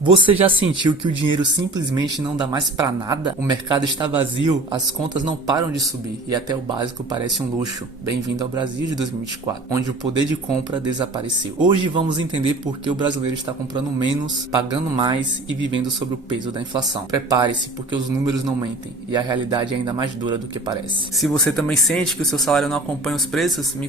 Você já sentiu que o dinheiro simplesmente não dá mais pra nada? O mercado está vazio, as contas não param de subir e até o básico parece um luxo. Bem-vindo ao Brasil de 2024, onde o poder de compra desapareceu. Hoje vamos entender por que o brasileiro está comprando menos, pagando mais e vivendo sob o peso da inflação. Prepare-se, porque os números não mentem e a realidade é ainda mais dura do que parece. Se você também sente que o seu salário não acompanha os preços, me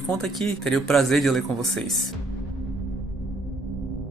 conta aqui, teria o prazer de ler com vocês.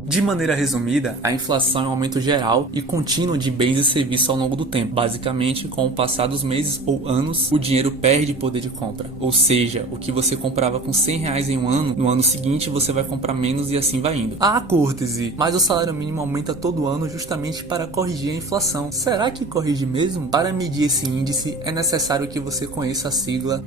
De maneira resumida, a inflação é um aumento geral e contínuo de bens e serviços ao longo do tempo. Basicamente, com o passar dos meses ou anos, o dinheiro perde poder de compra. Ou seja, o que você comprava com R$ 100 em um ano, no ano seguinte você vai comprar menos e assim vai indo. Ah, Cortese, mas o salário mínimo aumenta todo ano justamente para corrigir a inflação. Será que corrige mesmo? Para medir esse índice, é necessário que você conheça a sigla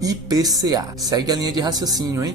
IPCA. Segue a linha de raciocínio, hein?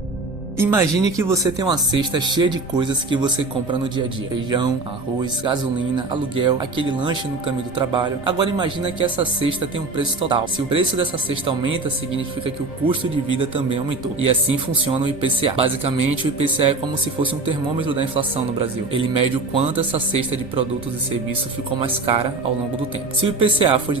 Imagine que você tem uma cesta cheia de coisas que você compra no dia a dia. Feijão, arroz, gasolina, aluguel, aquele lanche no caminho do trabalho. Agora imagina que essa cesta tem um preço total. Se o preço dessa cesta aumenta, significa que o custo de vida também aumentou. E assim funciona o IPCA. Basicamente, o IPCA é como se fosse um termômetro da inflação no Brasil. Ele mede o quanto essa cesta de produtos e serviços ficou mais cara ao longo do tempo. Se o IPCA for de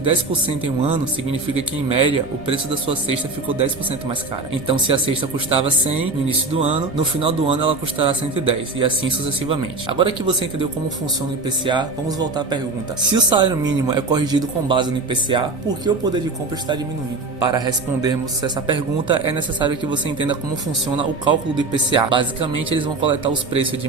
10% em um ano, significa que em média o preço da sua cesta ficou 10% mais cara. Então se a cesta custava 100 no início do ano, no final do ano ela custará 110 e assim sucessivamente. Agora que você entendeu como funciona o IPCA, vamos voltar à pergunta. Se o salário mínimo é corrigido com base no IPCA, por que o poder de compra está diminuindo? Para respondermos essa pergunta, é necessário que você entenda como funciona o cálculo do IPCA. Basicamente, eles vão coletar os preços de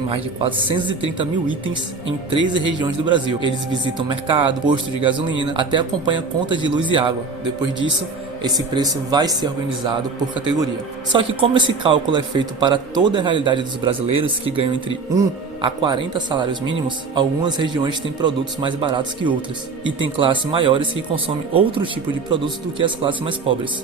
mais de 430 mil itens em 13 regiões do Brasil. Eles visitam mercado, posto de gasolina, até acompanham contas de luz e água. Depois disso, esse preço vai ser organizado por categoria. Só que como esse cálculo é feito para toda a realidade dos brasileiros que ganham entre 1 a 40 salários mínimos, algumas regiões têm produtos mais baratos que outras, e tem classes maiores que consomem outro tipo de produtos do que as classes mais pobres.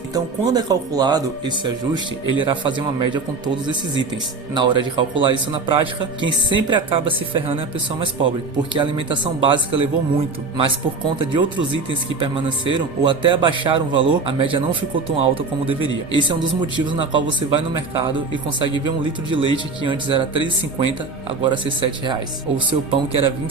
Então, quando é calculado esse ajuste, ele irá fazer uma média com todos esses itens. Na hora de calcular isso na prática, quem sempre acaba se ferrando é a pessoa mais pobre, porque a alimentação básica levou muito, mas por conta de outros itens que permaneceram ou até abaixaram o valor, a média não ficou tão alta como deveria. Esse é um dos motivos na qual você vai no mercado e consegue ver um litro de leite que antes era R$ 3,50, agora ser R$7. Ou seu pão que era 20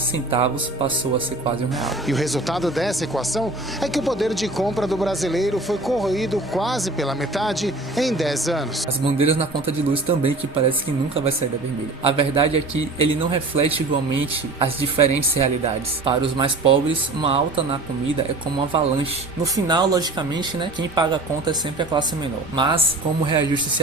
centavos passou a ser quase R$1. E o resultado dessa equação é que o poder de compra do brasileiro foi corroído quase pela metade em 10 anos. As bandeiras na conta de luz também, que parece que nunca vai sair da vermelha. A verdade é que ele não reflete igualmente as diferentes realidades. Para os mais pobres, uma alta na comida é como uma avalanche. No final, logicamente, quem paga a conta é sempre a classe menor. Mas, como o reajuste se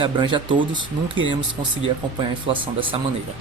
abrange a todos, nunca iremos conseguir acompanhar a inflação dessa maneira.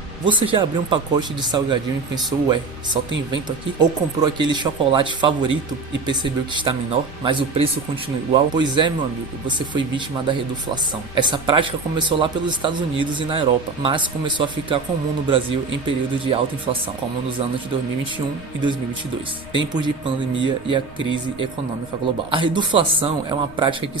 Você já abriu um pacote de salgadinho e pensou, ué, só tem vento aqui? Ou comprou aquele chocolate favorito e percebeu que está menor, mas o preço continua igual? Pois é, meu amigo, você foi vítima da reduflação. Essa prática começou lá pelos Estados Unidos e na Europa, mas começou a ficar comum no Brasil em períodos de alta inflação, como nos anos de 2021 e 2022, tempos de pandemia e a crise econômica global. A reduflação é uma prática que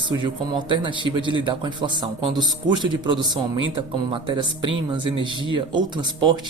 surgiu como alternativa de lidar com a inflação. Quando os custos de produção aumentam, como matérias-primas, energia ou transporte,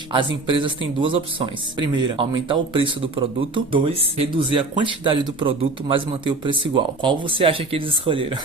as empresas têm duas opções. Primeira, aumentar o preço do produto. 2, reduzir a quantidade do produto, mas manter o preço igual. Qual você acha que eles escolheram?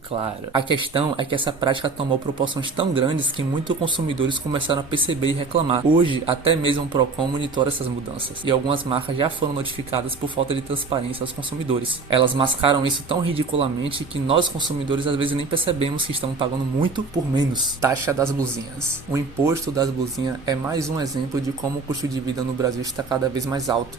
Claro. A questão é que essa prática tomou proporções tão grandes que muitos consumidores começaram a perceber e reclamar. Hoje, até mesmo o Procon monitora essas mudanças, e algumas marcas já foram notificadas por falta de transparência aos consumidores. Elas mascaram isso tão ridiculamente que nós consumidores às vezes nem percebemos que estamos pagando muito por menos. Taxa das blusinhas. O imposto das blusinhas é mais um exemplo de como o custo de vida no Brasil está cada vez mais alto.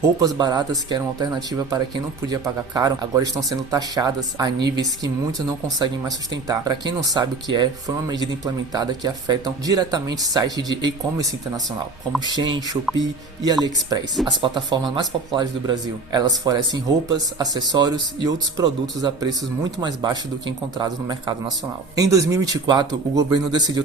Roupas baratas que eram alternativa para quem não podia pagar caro, agora estão sendo taxadas a níveis que muitos não conseguem mais sustentar. Para quem não sabe o que é, foi uma medida implementada que afetam diretamente sites de e-commerce internacional, como Shein, Shopee e AliExpress, as plataformas mais populares do Brasil. Elas fornecem roupas, acessórios e outros produtos a preços muito mais baixos do que encontrados no mercado nacional. Em 2024, o governo decidiu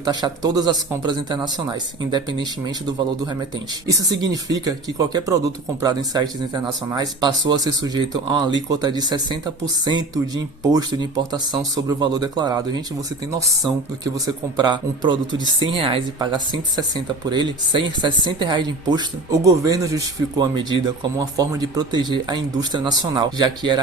taxar todas as compras internacionais, independentemente do valor do remetente. Isso significa que qualquer produto comprado em sites internacionais passou a ser sujeito a uma alíquota de 60% de imposto de importação sobre o valor declarado. Gente, você tem noção do que você comprar um produto de R$100 e pagar 160 por ele? R$60 de imposto? O governo justificou a medida como uma forma de proteger a indústria nacional, já que era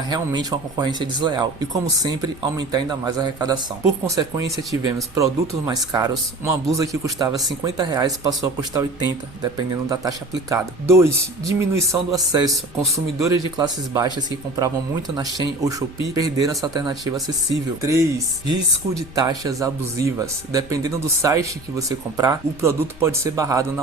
realmente uma concorrência desleal e, como sempre, aumentar ainda mais a arrecadação. Por consequência, tivemos produtos mais caros, uma blusa que custava R$50 passou a custar 80, dependendo da taxa aplicada. 2. Diminuição do acesso. Consumidores de classes baixas que compravam muito na Shein ou Shopee perderam essa alternativa acessível. 3. Risco de taxas abusivas. Dependendo do site que você comprar, o produto pode ser barrado na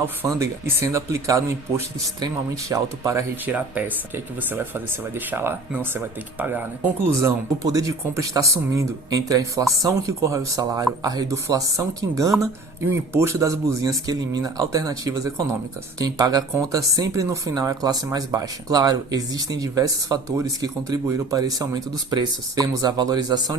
alfândega e sendo aplicado um imposto extremamente alto para retirar a peça. O que é que você vai fazer? Você vai deixar lá? Não, você vai ter que pagar, né? Conclusão: o poder de compra está sumindo entre a inflação que corrói o salário, a reduflação que engana e o imposto das blusinhas que elimina alternativas econômicas. Quem paga a conta sempre no final é a classe mais baixa. Claro, existem diversos fatores que contribuíram para esse aumento dos preços. Temos a valorização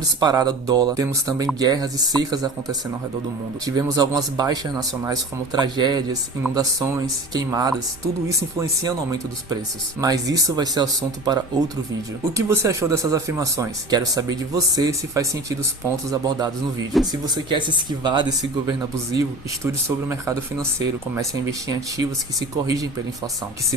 disparada do dólar, temos também guerras e secas acontecendo ao redor do mundo. Tivemos algumas baixas nacionais como tragédias, inundações, queimadas, tudo isso influencia no aumento dos preços. Mas isso vai ser assunto para outro vídeo. O que você achou dessas afirmações? Quero saber de você se faz sentido os pontos abordados no vídeo. Se você quer se esquivar desse governo abusivo, estude sobre o mercado financeiro, comece a investir em ativos que se corrigem pela inflação, que se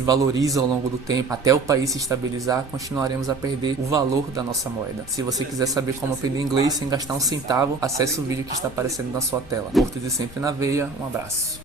valorizam ao longo do tempo. Até o país se estabilizar, continuaremos a perder o valor da nossa moeda. Se você quiser saber como aprender inglês sem gastar um centavo, acesse o vídeo que está aparecendo na sua tela. Português sempre na veia, um abraço.